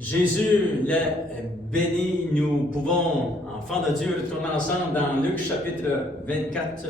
Jésus l'a béni. Nous pouvons, enfants de Dieu, retourner ensemble dans Luc chapitre 24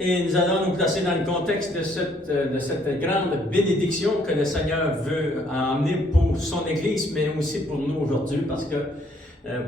et nous allons nous placer dans le contexte de cette grande bénédiction que le Seigneur veut emmener pour son Église, mais aussi pour nous aujourd'hui, parce que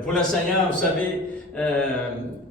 pour le Seigneur, vous savez,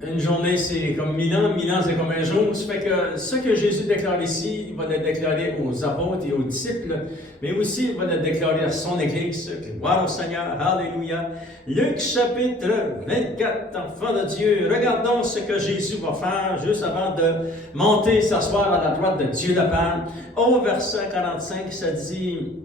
une journée c'est comme 1000 ans c'est comme un jour. Ça fait que ce que Jésus déclare ici, il va le déclarer aux apôtres et aux disciples, mais aussi il va le déclarer à son Église. Gloire au Seigneur, alléluia. Luc chapitre 24, enfants de Dieu, regardons ce que Jésus va faire juste avant de monter s'asseoir à la droite de Dieu le Père. Au verset 45, ça dit: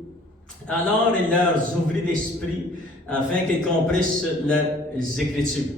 alors il leur ouvrit l'esprit afin qu'ils comprissent les Écritures.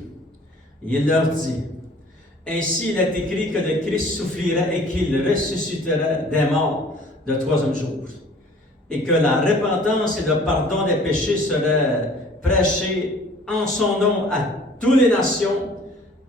Il leur dit: ainsi il est écrit que le Christ souffrirait et qu'il ressusciterait des morts le troisième jour, et que la repentance et le pardon des péchés seraient prêchés en son nom à toutes les nations,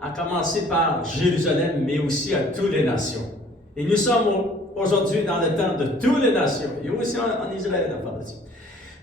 à commencer par Jérusalem, mais aussi à toutes les nations. Et nous sommes aujourd'hui dans le temps de toutes les nations, et aussi en Israël, enfants de Dieu.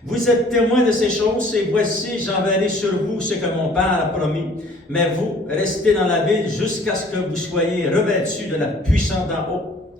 Vous êtes témoins de ces choses, et voici, j'enverrai sur vous ce que mon Père a promis. Mais vous, restez dans la ville jusqu'à ce que vous soyez revêtus de la puissance d'en haut.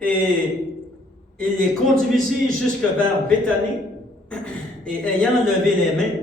Et il les conduisit jusque vers Béthanie, et ayant levé les mains,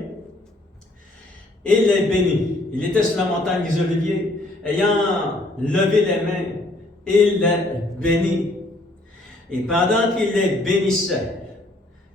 il les bénit. Il était sur la montagne des Oliviers, ayant levé les mains, il les bénit. Et pendant qu'il les bénissait,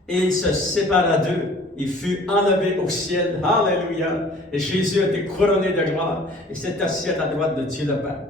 il se sépara d'eux, il fut enlevé au ciel, alléluia, et Jésus a été couronné de gloire, et s'est assis à la droite de Dieu le Père.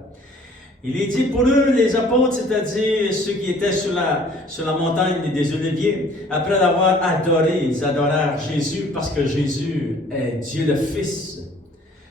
Il est dit pour eux, les apôtres, c'est-à-dire ceux qui étaient sur la montagne des Oliviers, après l'avoir adoré, ils adorèrent Jésus parce que Jésus est Dieu le Fils.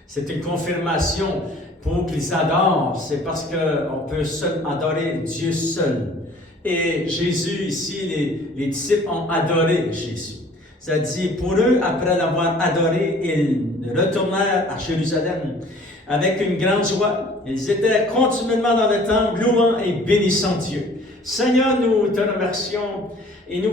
C'est une confirmation pour qu'ils adorent, c'est parce qu'on peut seul adorer Dieu seul. Et Jésus, ici, les disciples ont adoré Jésus. Ça dit, pour eux, après l'avoir adoré, ils retournèrent à Jérusalem avec une grande joie. Ils étaient continuellement dans le temple, louant et bénissant Dieu. Seigneur, nous te remercions et nous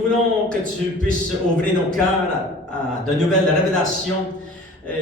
voulons que tu puisses ouvrir nos cœurs à de nouvelles révélations.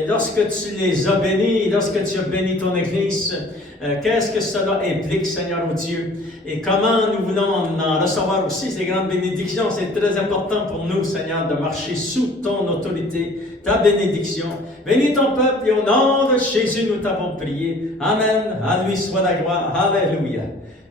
Lorsque tu les as bénis, lorsque tu as béni ton Église, qu'est-ce que cela implique, Seigneur, oh Dieu? Et comment nous voulons en recevoir aussi ces grandes bénédictions? C'est très important pour nous, Seigneur, de marcher sous ton autorité, ta bénédiction. Bénis ton peuple et au nom de Jésus, nous t'avons prié. Amen. À lui soit la gloire. Alléluia.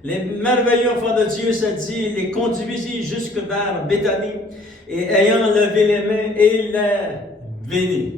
Les merveilleux enfants de Dieu, ça dit, les conduisit jusque vers Béthanie et ayant levé les mains, il les bénit.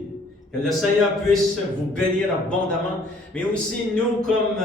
Que le Seigneur puisse vous bénir abondamment, mais aussi nous, comme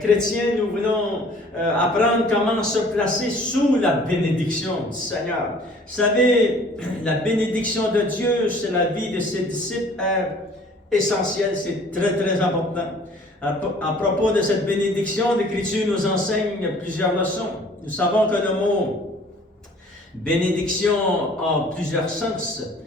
chrétiens, nous voulons apprendre comment se placer sous la bénédiction du Seigneur. Vous savez, la bénédiction de Dieu sur la vie de ses disciples est essentielle, c'est très très important. À propos de cette bénédiction, l'Écriture nous enseigne plusieurs leçons. Nous savons que le mot bénédiction a plusieurs sens.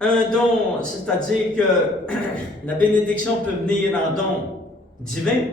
Un don, c'est-à-dire que la bénédiction peut venir en don divin,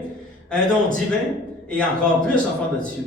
un don divin, et encore plus enfant de Dieu.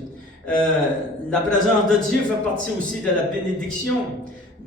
La présence de Dieu fait partie aussi de la bénédiction.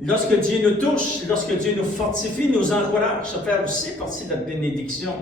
Lorsque Dieu nous touche, lorsque Dieu nous fortifie, nous encourage, ça fait aussi partie de la bénédiction.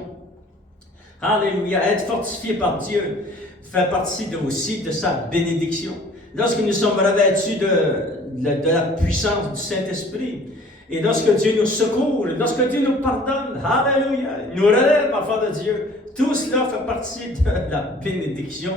Alléluia, être fortifié par Dieu fait partie aussi de sa bénédiction. Lorsque nous sommes revêtus de la puissance du Saint-Esprit, et lorsque Dieu nous secourt, lorsque Dieu nous pardonne, alléluia, nous relève, enfants de Dieu, tout cela fait partie de la bénédiction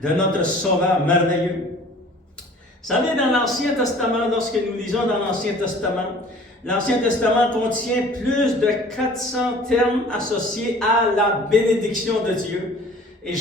de notre Sauveur merveilleux. Vous savez, dans l'Ancien Testament, lorsque nous lisons dans l'Ancien Testament contient plus de 400 termes associés à la bénédiction de Dieu. Et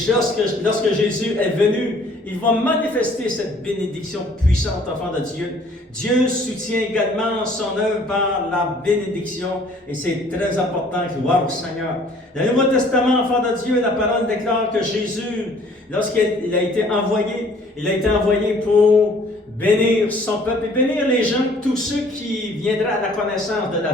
lorsque Jésus est venu, il va manifester cette bénédiction puissante, enfant de Dieu. Dieu soutient également son œuvre par la bénédiction, et c'est très important, gloire au Seigneur. Dans le Nouveau Testament, enfant de Dieu, la parole déclare que Jésus, lorsqu'il a été envoyé pour bénir son peuple et bénir les gens, tous ceux qui viendraient à la connaissance de la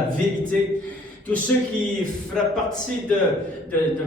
vérité, tous ceux qui feraient partie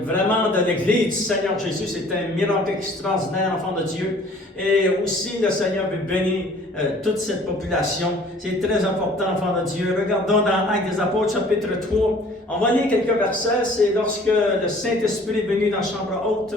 vraiment de l'Église du Seigneur Jésus. C'est un miracle extraordinaire, enfant de Dieu. Et aussi, le Seigneur veut bénir toute cette population. C'est très important, enfants de Dieu. Regardons dans Actes des Apôtres, chapitre 3. On va lire quelques versets. C'est lorsque le Saint-Esprit est venu dans la chambre haute.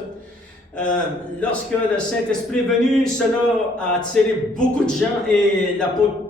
Lorsque le Saint-Esprit est venu, cela a attiré beaucoup de gens et l'apôtre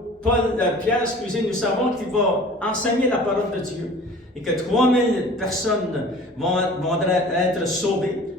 Pierre, nous savons qu'il va enseigner la parole de Dieu et que 3000 personnes vont être sauvées.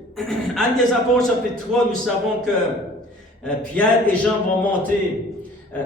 Actes des Apôtres, chapitre 3, nous savons que Pierre et Jean vont monter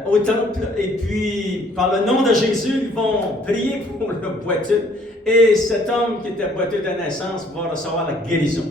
au temple et puis, par le nom de Jésus, ils vont prier pour le boiteux et cet homme qui était boiteux de naissance va recevoir la guérison.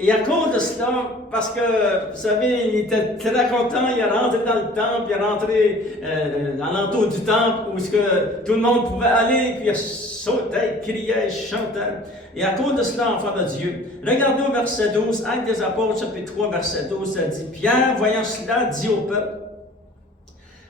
Et à cause de cela, parce que, vous savez, il était très content, il est rentré dans le temple, il est rentré à l'entour du temple où tout le monde pouvait aller, puis il sautait, il criait, il chantait. Et à cause de cela, enfant de Dieu, regardez au verset 12, Actes des Apôtres, chapitre 3, verset 12, ça dit, Pierre, voyant cela, dit au peuple,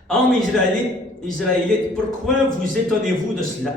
Hommes Israélites, pourquoi vous étonnez-vous de cela?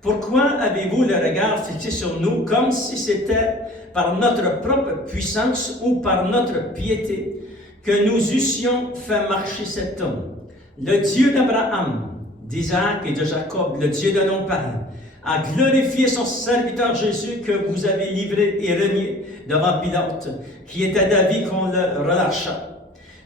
Pourquoi avez-vous le regard fixé sur nous comme si c'était par notre propre puissance ou par notre piété que nous eussions fait marcher cet homme? Le Dieu d'Abraham, d'Isaac et de Jacob, le Dieu de nos parents, a glorifié son serviteur Jésus que vous avez livré et renié devant Pilate, qui était d'avis qu'on le relâcha.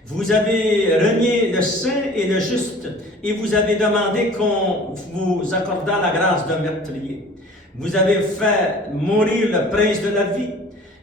Vous avez renié le saint et le juste, et vous avez demandé qu'on vous accordât la grâce d'un meurtrier. Vous avez fait mourir le prince de la vie,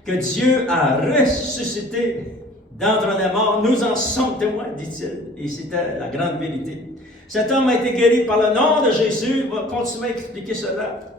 que Dieu a ressuscité d'entre les morts. Nous en sommes témoins, dit-il, et c'était la grande vérité. Cet homme a été guéri par le nom de Jésus. Il va continuer à expliquer cela.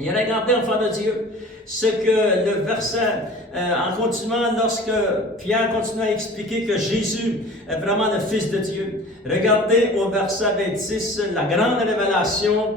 Et regardez, enfants de Dieu, ce que le verset, en continuant, lorsque Pierre continue à expliquer que Jésus est vraiment le Fils de Dieu. Regardez au verset 26, la grande révélation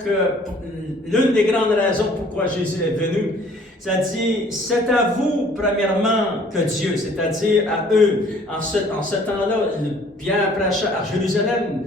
l'une des grandes raisons pourquoi Jésus est venu. Ça dit, c'est à vous, premièrement, que Dieu, c'est-à-dire à eux, en ce temps-là, Pierre prêchait à Jérusalem,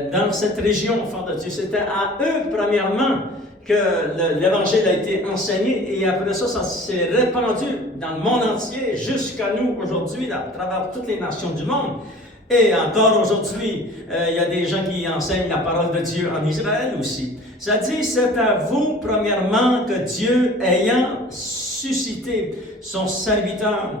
dans cette région, enfants de Dieu, c'était à eux, premièrement, que l'Évangile a été enseigné et après ça, ça s'est répandu dans le monde entier jusqu'à nous aujourd'hui, à travers toutes les nations du monde. Et encore aujourd'hui, il y a des gens qui enseignent la parole de Dieu en Israël aussi. Ça dit, c'est à vous, premièrement, que Dieu, ayant suscité son serviteur,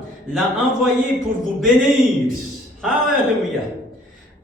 l'a envoyé pour vous bénir. Alléluia!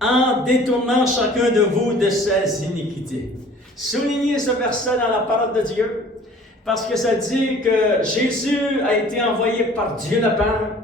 En détournant chacun de vous de ses iniquités. Soulignez ce verset dans la parole de Dieu, parce que ça dit que Jésus a été envoyé par Dieu le Père.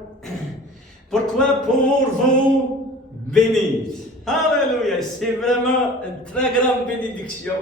Pourquoi? Pour vous bénir. Alléluia! C'est vraiment une très grande bénédiction.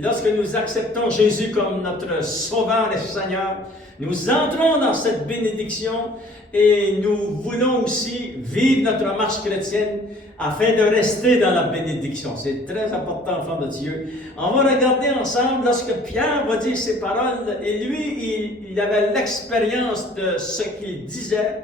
Lorsque nous acceptons Jésus comme notre Sauveur et Seigneur, nous entrons dans cette bénédiction et nous voulons aussi vivre notre marche chrétienne afin de rester dans la bénédiction. C'est très important, enfants de Dieu. On va regarder ensemble lorsque Pierre va dire ces paroles, et lui, il avait l'expérience de ce qu'il disait,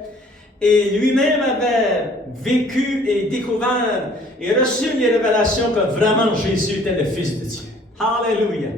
et lui-même avait vécu et découvert et reçu les révélations que vraiment Jésus était le Fils de Dieu. Alléluia!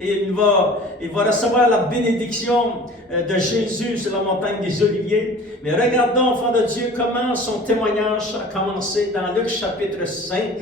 Et il va recevoir la bénédiction de Jésus sur la montagne des Oliviers. Mais regardons, enfants de Dieu, comment son témoignage a commencé dans Luc chapitre 5,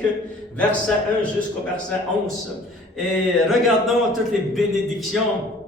verset 1 jusqu'au verset 11. Et regardons toutes les bénédictions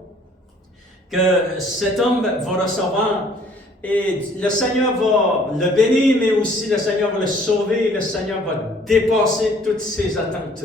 que cet homme va recevoir. Et le Seigneur va le bénir, mais aussi le Seigneur va le sauver. Le Seigneur va dépasser toutes ses attentes.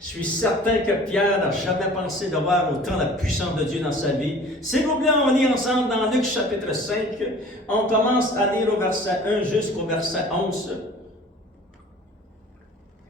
Je suis certain que Pierre n'a jamais pensé d'avoir autant la puissance de Dieu dans sa vie. S'il vous plaît, on lit ensemble dans Luc chapitre 5. On commence à lire au verset 1 jusqu'au verset 11.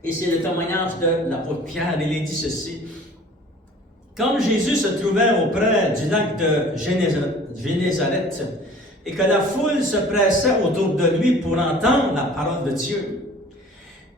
Et c'est le témoignage de l'apôtre Pierre. Il est dit ceci. Comme Jésus se trouvait auprès du lac de Génézareth et que la foule se pressait autour de lui pour entendre la parole de Dieu,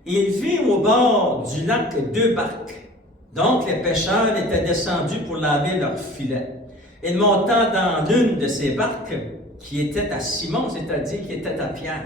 il vit au bord du lac 2 barques. Donc les pêcheurs étaient descendus pour laver leurs filets. Il monta dans l'une de ces barques qui était à Simon, c'est-à-dire qui était à Pierre.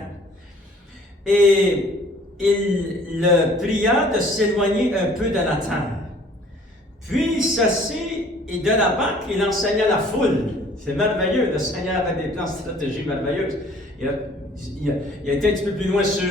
Et il le pria de s'éloigner un peu de la terre. Puis il s'assit et de la barque, il enseigna la foule. C'est merveilleux, le Seigneur avait des plans de stratégie merveilleuses. il a été un petit peu plus loin sur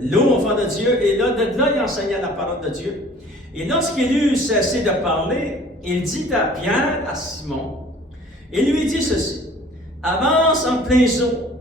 l'eau, enfant de Dieu, et là, de là, il enseignait la parole de Dieu. Et lorsqu'il eut cessé de parler, il dit à Pierre, à Simon, il lui dit ceci, avance en plein eau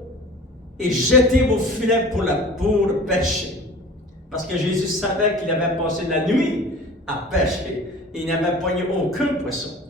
et jetez vos filets pour pêcher. Parce que Jésus savait qu'il avait passé la nuit à pêcher. Il n'avait poigné aucun poisson.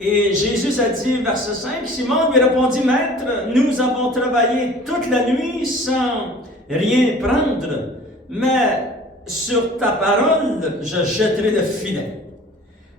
Et Jésus a dit, verset 5, Simon lui répondit, Maître, nous avons travaillé toute la nuit sans rien prendre, mais sur ta parole, je jetterai le filet.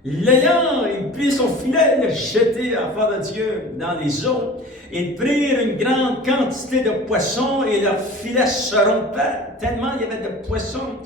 L'ayant, il prit son filet, il l'a jeté à faveur de Dieu dans les eaux. Ils prirent une grande quantité de poissons et leurs filets se rompaient, tellement il y avait de poissons.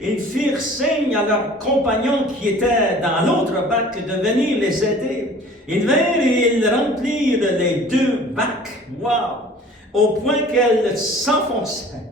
Ils firent signe à leurs compagnons qui étaient dans l'autre bac de venir les aider. Ils vinrent et ils remplirent les 2 bacs, wow, au point qu'elles s'enfonçaient.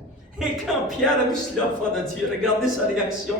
Et quand Pierre a vu cela, enfant de Dieu, regardez sa réaction.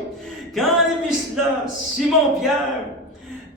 Quand il a vu cela, Simon-Pierre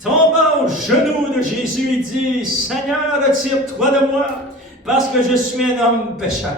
tomba aux genoux de Jésus et dit, Seigneur, retire-toi de moi, parce que je suis un homme pécheur.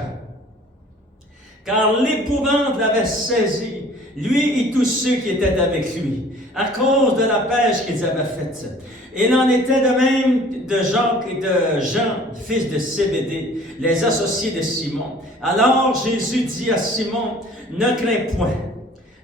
Car l'épouvante l'avait saisi, lui et tous ceux qui étaient avec lui, à cause de la pêche qu'ils avaient faite. Il en était de même de Jacques et de Jean, fils de Zébédée, les associés de Simon. Alors Jésus dit à Simon, ne crains point,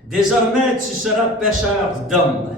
désormais tu seras pêcheur d'hommes.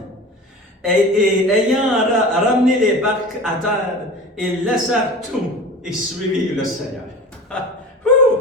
Et ayant ramené les barques à terre, ils laissèrent tout et suivirent le Seigneur.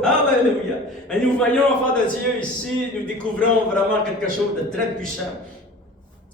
Alléluia! Et nous voyons, enfants de Dieu, ici, nous découvrons vraiment quelque chose de très puissant.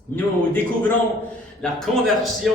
Nous découvrons la conversion,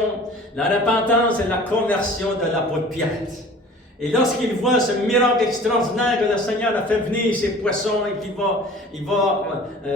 la repentance et la conversion de l'apôtre Pierre. Et lorsqu'il voit ce miracle extraordinaire que le Seigneur a fait venir ces poissons et qu'il va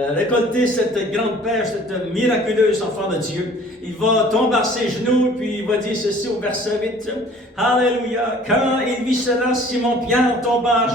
récolter cette grande pêche, cette miraculeuse enfant de Dieu, il va tomber à ses genoux puis il va dire ceci au verset 8. Alléluia! Quand il vit cela, Simon-Pierre tomba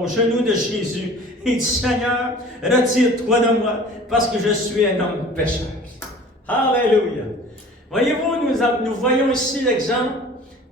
aux genoux de Jésus. Il dit, Seigneur, retire-toi de moi parce que je suis un homme pécheur. Alléluia! Voyez-vous, nous voyons ici l'exemple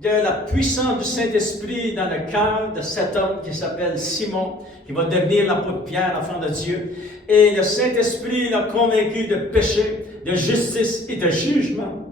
de la puissance du Saint-Esprit dans le cœur de cet homme qui s'appelle Simon, qui va devenir l'apôtre Pierre, enfant de Dieu. Et le Saint-Esprit l'a convaincu de péché, de justice et de jugement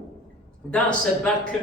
dans cette barque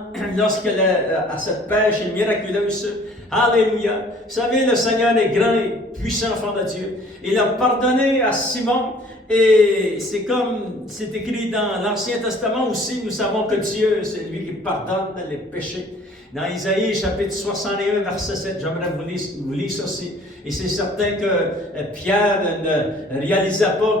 lorsqu'elle est à cette pêche miraculeuse. Alléluia! Vous savez, le Seigneur est grand et puissant, enfant de Dieu. Il a pardonné à Simon. Et c'est comme c'est écrit dans l'Ancien Testament aussi, nous savons que Dieu, c'est lui qui pardonne les péchés. Dans Isaïe, chapitre 61, verset 7, j'aimerais vous lire ceci. Et c'est certain que Pierre ne réalisait pas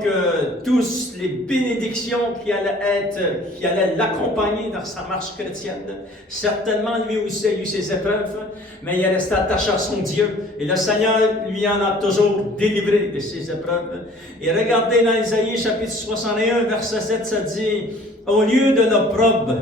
que toutes les bénédictions qui allaient l'accompagner dans sa marche chrétienne, certainement lui aussi a eu ses épreuves, mais il est resté attaché à son Dieu. Et le Seigneur lui en a toujours délivré de ses épreuves. Et regardez dans Isaïe, chapitre 61, verset 7, ça dit, au lieu de l'opprobre,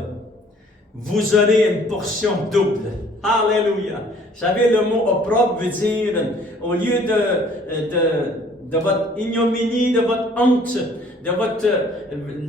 vous aurez une portion double. Alléluia! Vous savez, le mot opprobre veut dire, au lieu de votre ignominie, de votre honte, de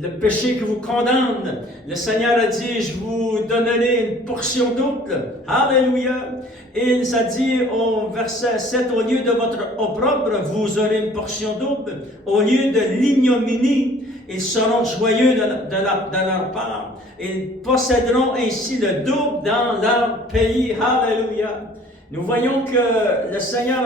le péché qui vous condamne, le Seigneur a dit, je vous donnerai une portion double. Alléluia! Et ça dit au verset 7, au lieu de votre opprobre, vous aurez une portion double. Au lieu de l'ignominie, ils seront joyeux de leur part. Ils posséderont ainsi le double dans leur pays. Alléluia! Nous voyons que le Seigneur,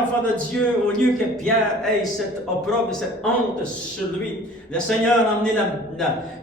enfant de Dieu, au lieu que Pierre ait cette opprobre et cette honte sur lui, le Seigneur a amené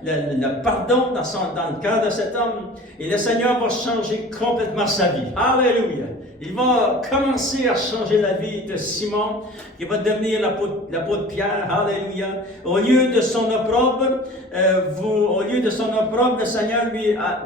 le pardon dans le cœur de cet homme. Et le Seigneur va changer complètement sa vie. Alléluia! Il va commencer à changer la vie de Simon, qui va devenir l'apôtre Pierre. Alléluia! Au lieu de son opprobre, le Seigneur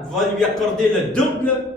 va lui accorder le double.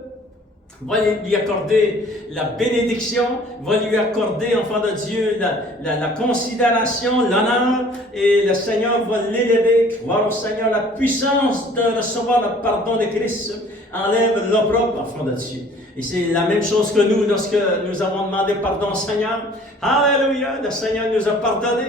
Va lui accorder la bénédiction, va lui accorder, enfant de Dieu, la considération, l'honneur, et le Seigneur va l'élever. Gloire au Seigneur, la puissance de recevoir le pardon de Christ enlève l'opprobre, enfant de Dieu. Et c'est la même chose que nous, lorsque nous avons demandé pardon au Seigneur. Alléluia, le Seigneur nous a pardonné.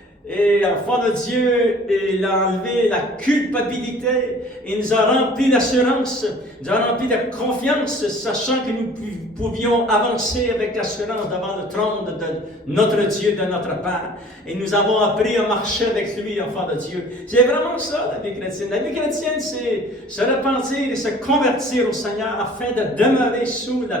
Et enfant de Dieu, il a enlevé la culpabilité, il nous a rempli d'assurance, il nous a rempli de confiance, sachant que nous pouvions avancer avec assurance devant le trône de notre Dieu, de notre Père. Et nous avons appris à marcher avec lui, enfant de Dieu. C'est vraiment ça, la vie chrétienne. La vie chrétienne, c'est se repentir et se convertir au Seigneur afin de demeurer sous la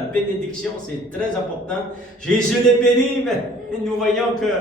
bénédiction. C'est très important. Jésus l'est béni, mais nous voyons que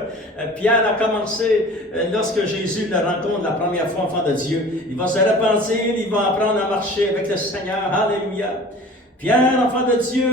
Pierre a commencé, lorsque Jésus le rencontre la première fois, enfant de Dieu, il va se repentir, il va apprendre à marcher avec le Seigneur. Alléluia. Pierre, enfant de Dieu,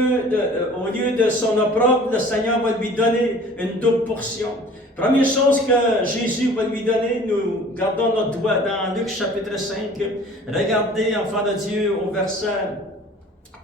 au lieu de son opprobre, le Seigneur va lui donner une double portion. Première chose que Jésus va lui donner, nous gardons notre doigt dans Luc chapitre 5. Regardez, enfant de Dieu, au verset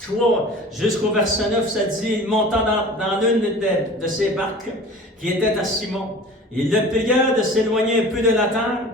3 jusqu'au verset 9, ça dit, montant dans l'une de ses barques qui était à Simon. Il le pria de s'éloigner un peu de la terre,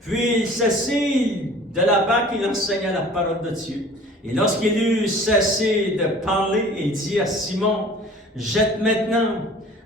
puis il s'assit de la barque, il enseigna la parole de Dieu. Et lorsqu'il eut cessé de parler, il dit à Simon, jette maintenant,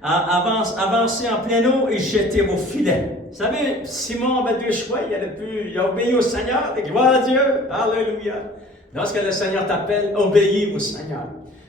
avancez en pleine eau et jetez vos filets. Vous savez, Simon avait deux choix, il a obéi au Seigneur, et gloire à Dieu, alléluia. Lorsque le Seigneur t'appelle, obéis au Seigneur.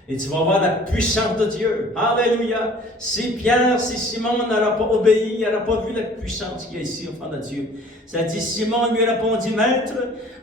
Et tu vas voir la puissance de Dieu. Alléluia. Si Pierre, si Simon n'aura pas obéi, il n'aura pas vu la puissance qu'il y a ici, enfant de Dieu. Ça dit, Simon lui répondit, Maître,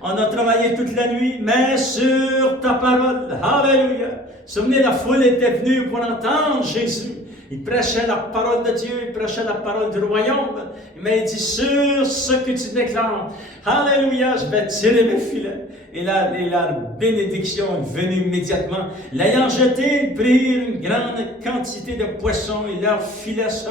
on a travaillé toute la nuit, mais sur ta parole. Alléluia. Souvenez, la foule était venue pour entendre Jésus. Il prêchait la parole de Dieu, il prêchait la parole du royaume, mais il dit, sur ce que tu déclares, alléluia, je vais tirer mes filets. Et la bénédiction est venue immédiatement. L'ayant jeté, ils prirent une grande quantité de poissons et leurs filets se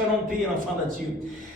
rompirent, enfants de Dieu.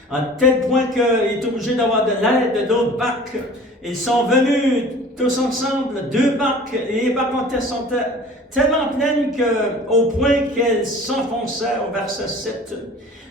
À tel point qu'il est obligé d'avoir de l'aide d'autres barques. Ils sont venus tous ensemble, deux barques, et les barques sont tellement pleines au point qu'elles s'enfonçaient au verset 7.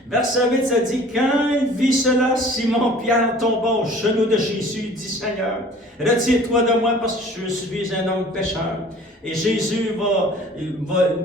Verset 8, ça dit, quand il vit cela, Simon-Pierre tomba aux genoux de Jésus, dit, Seigneur, retire-toi de moi parce que je suis un homme pécheur. Et Jésus va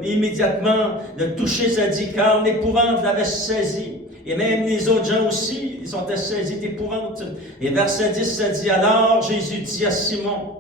immédiatement le toucher, ça dit, car l'épouvante l'avait saisi. Et même les autres gens aussi, ils sont saisis d'épouvante. Et verset 10, ça dit, alors Jésus dit à Simon,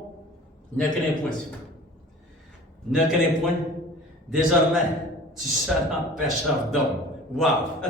ne crains point, Simon. Ne crains point. Désormais, tu seras pécheur d'hommes. Wow!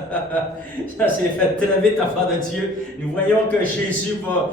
Ça s'est fait très vite, enfant de Dieu. Nous voyons que Jésus va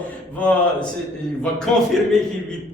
confirmer qu'il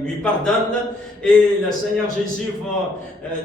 lui pardonne et le Seigneur Jésus va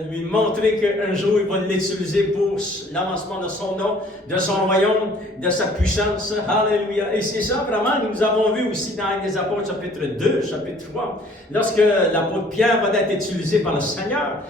lui montrer qu'un jour il va l'utiliser pour l'avancement de son nom, de son royaume, de sa puissance. Alléluia! Et c'est ça vraiment que nous avons vu aussi dans les Apôtres chapitre 2, chapitre 3, lorsque l'apôtre Pierre va être utilisé par le Seigneur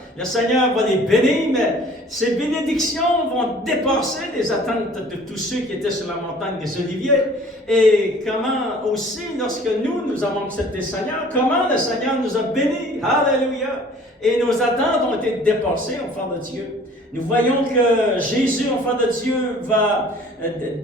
va les bénir, mais ces bénédictions vont dépasser les attentes de tous ceux qui étaient sur la montagne des Oliviers. Et comment aussi, lorsque nous avons accepté le Seigneur, comment le Seigneur nous a bénis. Alléluia! Et nos attentes ont été dépassées, enfants de Dieu. Nous voyons que Jésus, enfant de Dieu, va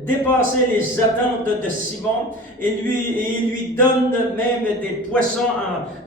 dépasser les attentes de Simon et il lui donne même des poissons,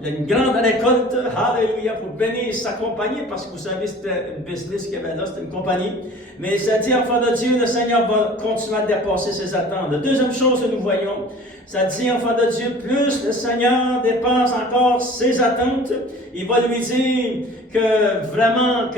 une grande récolte, alléluia, pour bénir sa compagnie, parce que vous savez, c'était une business qu'il y avait là, c'était une compagnie. Mais ça dit, enfant de Dieu, le Seigneur va continuer à dépasser ses attentes. La deuxième chose que nous voyons, ça dit, enfant de Dieu, plus le Seigneur dépasse encore ses attentes, il va lui dire que vraiment,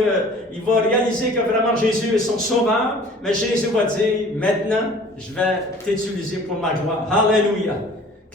il va réaliser que vraiment Jésus est son sauveur, mais Jésus va dire, maintenant, je vais t'utiliser pour ma gloire. Alléluia!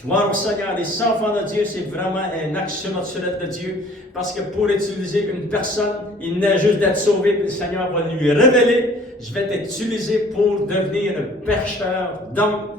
Gloire au Seigneur. Les enfants de Dieu, c'est vraiment un action naturelle de Dieu, parce que pour utiliser une personne, il n'est juste d'être sauvé, puis le Seigneur va lui révéler, je vais t'utiliser pour devenir un pécheur d'hommes.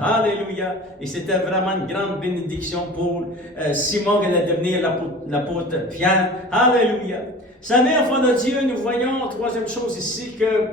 Alléluia. Et c'était vraiment une grande bénédiction pour Simon qui allait devenir l'apôtre Pierre. Alléluia. Vous savez, enfants de Dieu, nous voyons, troisième chose ici, que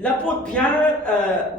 l'apôtre Pierre,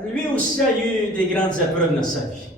lui aussi a eu des grandes épreuves dans sa vie.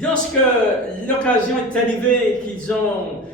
Lorsque l'occasion est arrivée qu'ils ont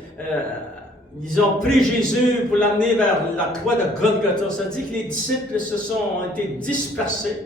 pris Jésus pour l'amener vers la croix de Golgotha, ça dit que les disciples ont été dispersés.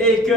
Et que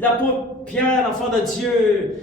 l'apôtre Pierre, enfant de Dieu,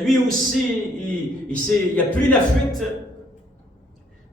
lui aussi, il a pris la fuite,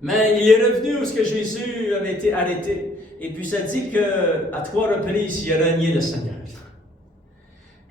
mais il est revenu où Jésus avait été arrêté. Et puis ça dit qu'à 3 reprises, il a renié le Seigneur.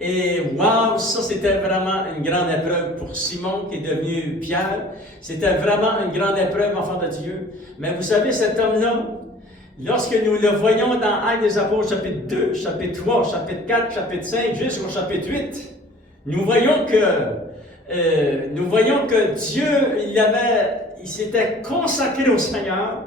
Et wow, ça c'était vraiment une grande épreuve pour Simon qui est devenu Pierre. C'était vraiment une grande épreuve, enfant de Dieu. Mais vous savez, cet homme-là, lorsque nous le voyons dans Actes des Apôtres, chapitre 2, chapitre 3, chapitre 4, chapitre 5, jusqu'au chapitre 8, nous voyons que Dieu, il s'était consacré au Seigneur.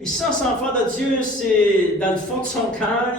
Et ça, cet enfant de Dieu, c'est dans le fond de son cœur,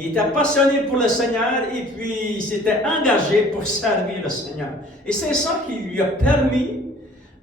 il était passionné pour le Seigneur et puis il s'était engagé pour servir le Seigneur. Et c'est ça qui lui a permis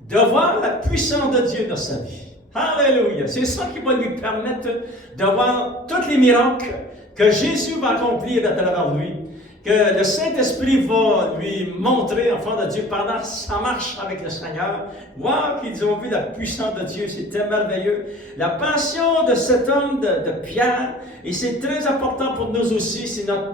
de voir la puissance de Dieu dans sa vie. Alléluia! C'est ça qui va lui permettre de voir tous les miracles que Jésus va accomplir à travers lui. Que le Saint-Esprit va lui montrer, enfant de Dieu, pendant sa marche avec le Seigneur, voir qu'ils ont vu la puissance de Dieu, c'était merveilleux. La passion de cet homme de Pierre, et c'est très important pour nous aussi, c'est notre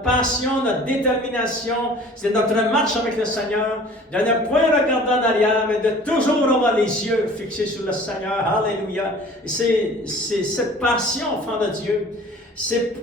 passion, notre détermination, c'est notre marche avec le Seigneur, de ne point regarder en arrière, mais de toujours avoir les yeux fixés sur le Seigneur. Alléluia! C'est cette passion, enfant de Dieu,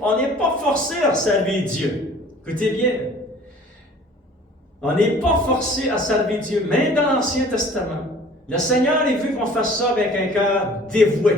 on n'est pas forcé à servir Dieu. Écoutez bien, on n'est pas forcé à servir Dieu, même dans l'Ancien Testament. Le Seigneur est vu qu'on fasse ça avec un cœur dévoué.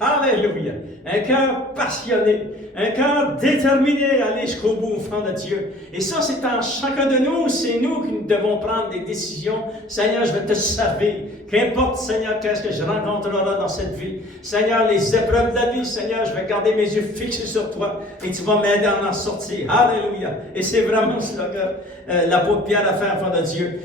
Alléluia! Un cœur passionné, un cœur déterminé à aller jusqu'au bout, enfant de Dieu. Et ça, c'est en chacun de nous, c'est nous qui devons prendre des décisions. Seigneur, je vais te servir. Qu'importe, Seigneur, qu'est-ce que je rencontrerai dans cette vie. Seigneur, les épreuves de la vie, Seigneur, je vais garder mes yeux fixés sur toi et tu vas m'aider à en sortir. Alléluia! Et c'est vraiment cela que l'apôtre Pierre a fait, enfant de Dieu.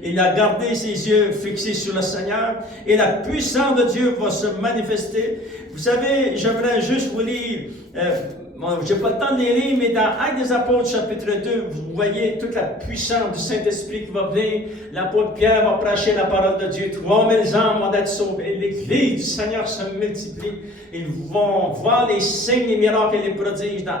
Il a gardé ses yeux fixés sur le Seigneur et la puissance de Dieu va se manifester. Vous savez, j'aimerais juste vous lire, je n'ai pas le temps de les lire, mais dans Actes des Apôtres, chapitre 2, vous voyez toute la puissance du Saint-Esprit qui va venir. L'apôtre Pierre va prêcher la parole de Dieu. 3000 âmes vont être sauvées. L'Église du Seigneur se multiplie. Ils vont voir les signes, les miracles et les prodiges. Dans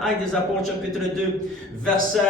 Actes des Apôtres, chapitre 2, verset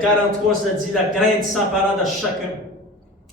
43, ça dit « La crainte s'empara de chacun.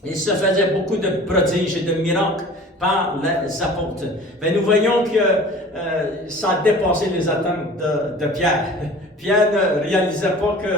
Il se faisait beaucoup de prodiges et de miracles par les apôtres. » Mais nous voyons que ça a dépassé les attentes de Pierre. Pierre ne réalisait pas que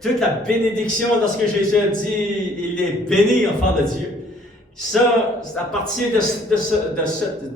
toute la bénédiction, lorsque Jésus a dit « Il est béni, enfant de Dieu », ça, à partir de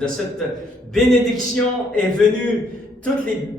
cette bénédiction est venue toutes les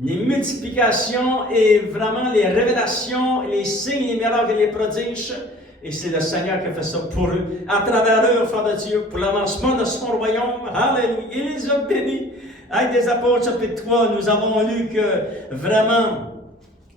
multiplications et vraiment les révélations, les signes, les miracles et les prodiges. Et c'est le Seigneur qui a fait ça pour eux, à travers eux, enfants de Dieu, pour l'avancement de son royaume. Alléluia! Il les a bénis. Actes des Apôtres, chapitre 3, nous avons lu que vraiment,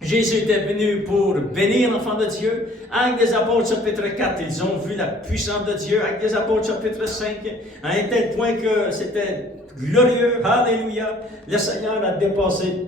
Jésus était venu pour bénir l'enfant de Dieu. Actes des Apôtres, chapitre 4, ils ont vu la puissance de Dieu. Actes des Apôtres, chapitre 5, à un tel point que c'était glorieux. Alléluia! Le Seigneur a dépassé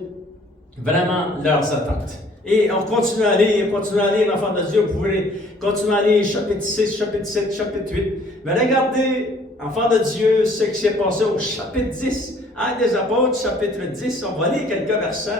vraiment leurs attentes. Et on continue à lire, l'enfant de Dieu. Vous pouvez continuer à lire chapitre 6, chapitre 7, chapitre 8. Mais regardez, enfant de Dieu, ce qui s'est passé au chapitre 10. Actes des Apôtres, chapitre 10. On va lire quelques versets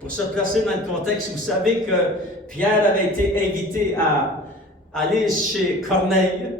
pour se placer dans le contexte. Vous savez que Pierre avait été invité à aller chez Corneille.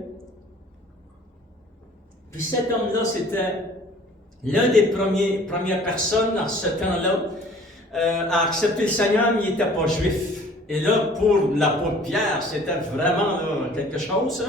Puis cet homme-là, c'était l'un des premières personnes dans ce temps-là à accepter le Seigneur, mais il n'était pas juif. Et là, pour l'apôtre Pierre, c'était vraiment là, quelque chose,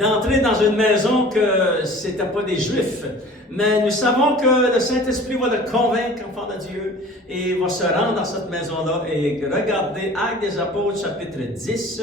d'entrer dans une maison que c'était pas des Juifs. Mais nous savons que le Saint-Esprit va le convaincre, enfant de Dieu, et il va se rendre dans cette maison-là. Et regardez, Actes des Apôtres, chapitre 10,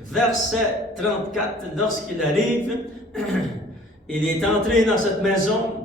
verset 34, lorsqu'il arrive, il est entré dans cette maison.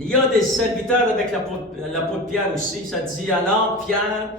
Il y a des serviteurs avec l'apôtre Pierre aussi. Ça dit, alors Pierre,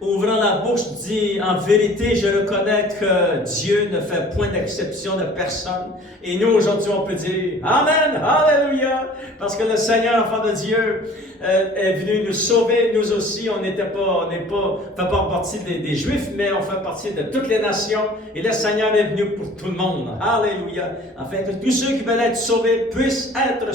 ouvrant la bouche, dit, en vérité, je reconnais que Dieu ne fait point d'exception de personne. Et nous, aujourd'hui, on peut dire, Amen, Alléluia, parce que le Seigneur, enfant de Dieu, est venu nous sauver. Nous aussi, on fait pas partie des Juifs, mais on fait partie de toutes les nations. Et le Seigneur est venu pour tout le monde. Alléluia. Afin que tous ceux qui veulent être sauvés puissent être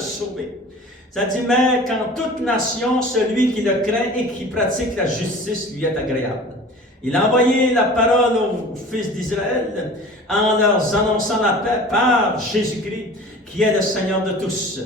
sauvés. Ça dit, mais qu'en toute nation, celui qui le craint et qui pratique la justice lui est agréable. Il a envoyé la parole aux fils d'Israël en leur annonçant la paix par Jésus-Christ, qui est le Seigneur de tous.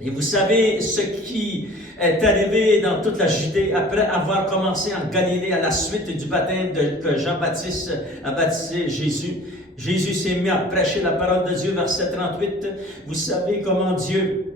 Et vous savez ce qui est arrivé dans toute la Judée après avoir commencé en Galilée à la suite du baptême que Jean-Baptiste a baptisé Jésus. Jésus s'est mis à prêcher la parole de Dieu, verset 38. Vous savez comment Dieu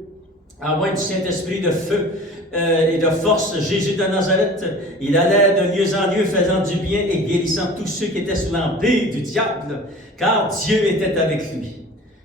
envoie du Saint-Esprit de feu et de force. Jésus de Nazareth, il allait de lieu en lieu faisant du bien et guérissant tous ceux qui étaient sous l'empire du diable, car Dieu était avec lui.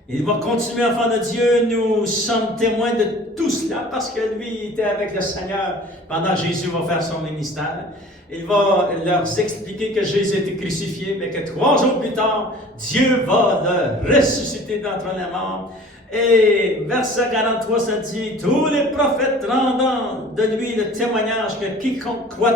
Il va continuer, enfant de Dieu, nous sommes témoins de tout cela parce que lui était avec le Seigneur pendant que Jésus va faire son ministère. Il va leur expliquer que Jésus était crucifié, mais que 3 jours plus tard, Dieu va le ressusciter d'entre les morts. Et verset 43, ça dit, tous les prophètes rendant de lui le témoignage que quiconque croit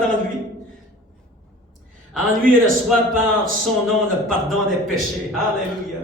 en lui reçoit par son nom le pardon des péchés. Alléluia.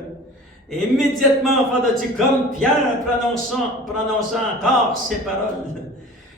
Et immédiatement, enfant de Dieu, comme Pierre prononçant encore ces paroles.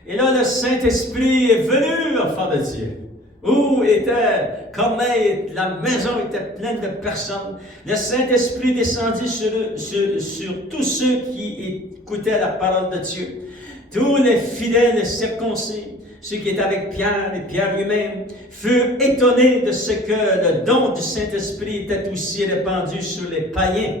Et là, le Saint-Esprit est venu, enfant de Dieu. Où était Corneille, la maison était pleine de personnes. Le Saint-Esprit descendit sur tous ceux qui écoutaient la parole de Dieu. Tous les fidèles circoncis, ceux qui étaient avec Pierre et Pierre lui-même, furent étonnés de ce que le don du Saint-Esprit était aussi répandu sur les païens.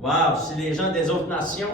Wow, sur les gens des autres nations.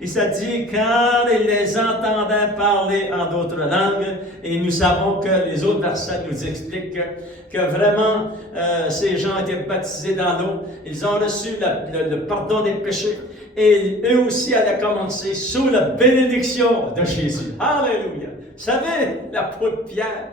Et ça dit, car ils les entendaient parler en d'autres langues, et nous savons que les autres versets nous expliquent que vraiment ces gens étaient baptisés dans l'eau, ils ont reçu le pardon des péchés, et eux aussi allaient commencer sous la bénédiction de Jésus. Alléluia! Vous savez, l'apôtre Pierre,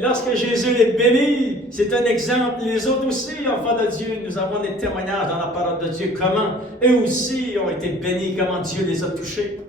lorsque Jésus est béni, c'est un exemple. Les autres aussi, enfants de Dieu, nous avons des témoignages dans la parole de Dieu, comment eux aussi ont été bénis, comment Dieu les a touchés.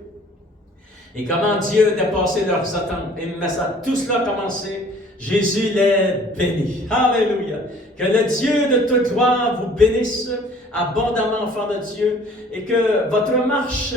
Et comment Dieu a dépassé leurs attentes. Et mais ça, tout cela a commencé, Jésus les bénit. Alléluia! Que le Dieu de toute gloire vous bénisse abondamment, enfants de Dieu, et que votre marche,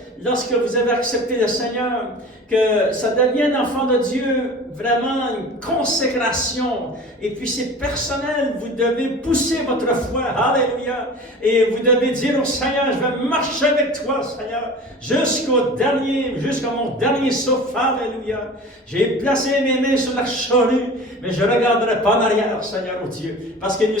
lorsque vous avez accepté le Seigneur, que ça devienne, enfant de Dieu, vraiment une consécration. Et puis c'est personnel, vous devez pousser votre foi, alléluia. Et vous devez dire au Seigneur, je vais marcher avec toi, Seigneur, jusqu'à mon dernier souffle, alléluia. J'ai placé mes mains sur la charrue, mais je ne regarderai pas en arrière, Seigneur, oh Dieu, parce que nous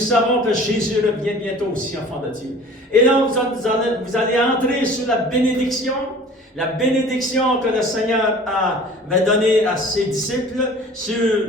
savons que Jésus revient bientôt aussi, enfant de Dieu. Et là, vous allez entrer sous la bénédiction que le Seigneur avait donnée à ses disciples sur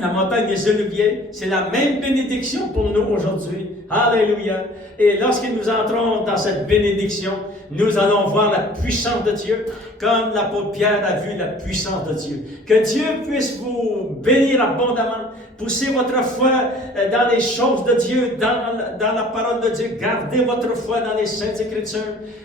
la montagne des Oliviers. C'est la même bénédiction pour nous aujourd'hui. Alléluia. Et lorsque nous entrons dans cette bénédiction, nous allons voir la puissance de Dieu, comme l'apôtre Pierre a vu la puissance de Dieu. Que Dieu puisse vous bénir abondamment, pousser votre foi dans les choses de Dieu, dans la parole de Dieu. Gardez votre foi dans les Saintes Écritures.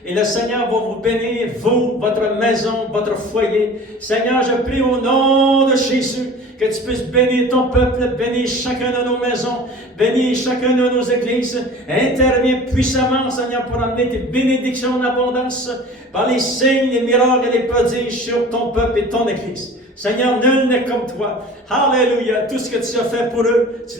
Et le Seigneur va vous bénir, vous, votre maison, votre foyer. Seigneur, je prie au nom de Jésus que tu puisses bénir ton peuple, bénir chacun de nos maisons, bénir chacun de nos églises. Interviens puissamment, Seigneur, pour amener tes bénédictions en abondance par les signes, les miracles et les prodiges sur ton peuple et ton église. Seigneur, nul n'est comme toi. Alléluia. Tout ce que tu as fait pour eux, tu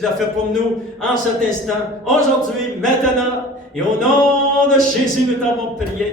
l'as fait pour nous en cet instant, aujourd'hui, maintenant. Et au nom de Jésus, nous t'avons prié.